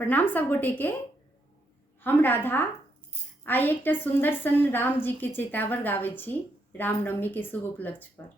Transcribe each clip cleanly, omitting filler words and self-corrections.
प्रणाम सब गोटे के। हम राधा आई एक सुंदर सन राम जी के चैतावर गावे छी रामनवमी के शुभ उपलक्ष्य पर।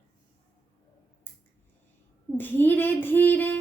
धीरे धीरे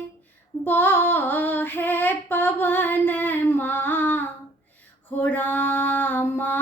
बहे पवन माँ हो रामा,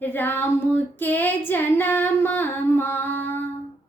राम के जन्म माँ।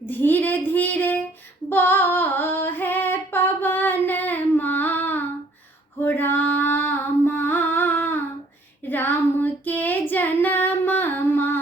धीरे धीरे बहे पवन माँ हो रामा, राम के जन्म माँ।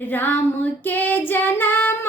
राम के जन्म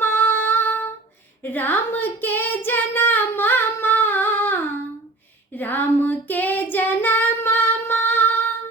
माँ, राम के जन्म माँ, राम के जन्म माँ,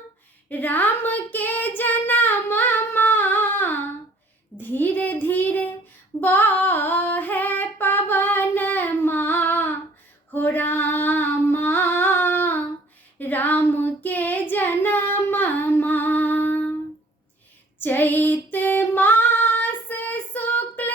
राम के जन्म माँ। धीरे धीरे बहे पवन माँ हो रामा, राम के जन्म माँ। चैत मास शुक्ल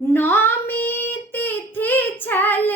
नौमी तिथि छल,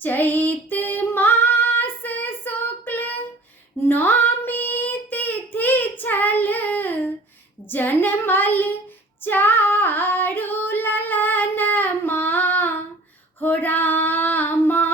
चैत मास शुक्ल नौमी तिथि छल। जनमल चारु ललन माँ हो रामा,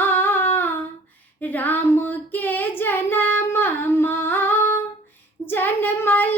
राम के जन्म माँ। जनमल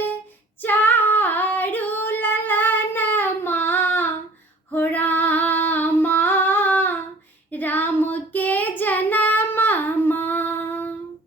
चारु ललन माँ हो रामा, राम के जन्म माँ।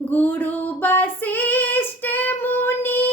गुरु वशिष्ठ मुनि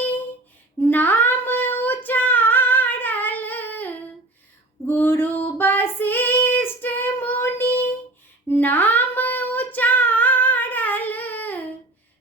नाम उचारल, गुरु वशिष्ठ मुनि नाम उचारल।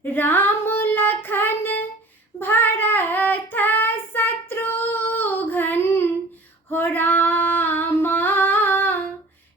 राम लखन भरत शत्रुघ्न हो रामा,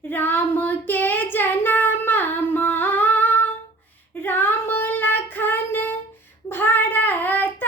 राम के जन्म माँ। राम लखन भरत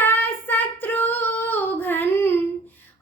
शत्रुघ्न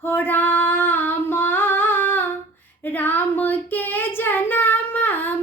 हो रामा, राम के जन्म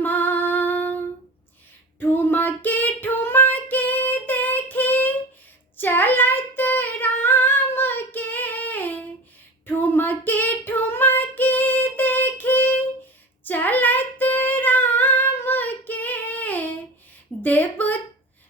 माँ। ठुमके ठुमके देखी चलत राम के, ठुमके ठुमके देखी चलत राम के। देव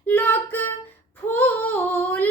लोक फूल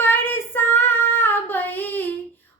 बरसाबै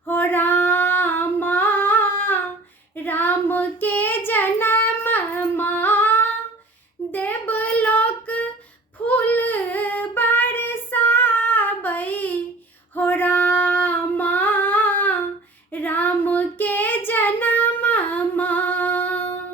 हो रामा, राम के जन्म माँ। देवलोक फूल बरसाबै हो रामा, राम के जन्म माँ।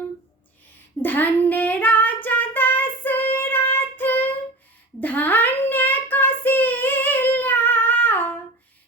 धन्य राजा दशरथ धन्य कौशल्या,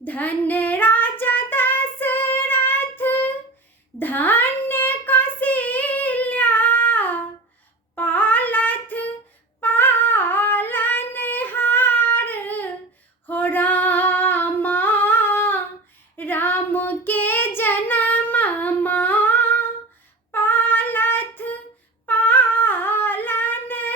धन्य राजा दशरथ धन्य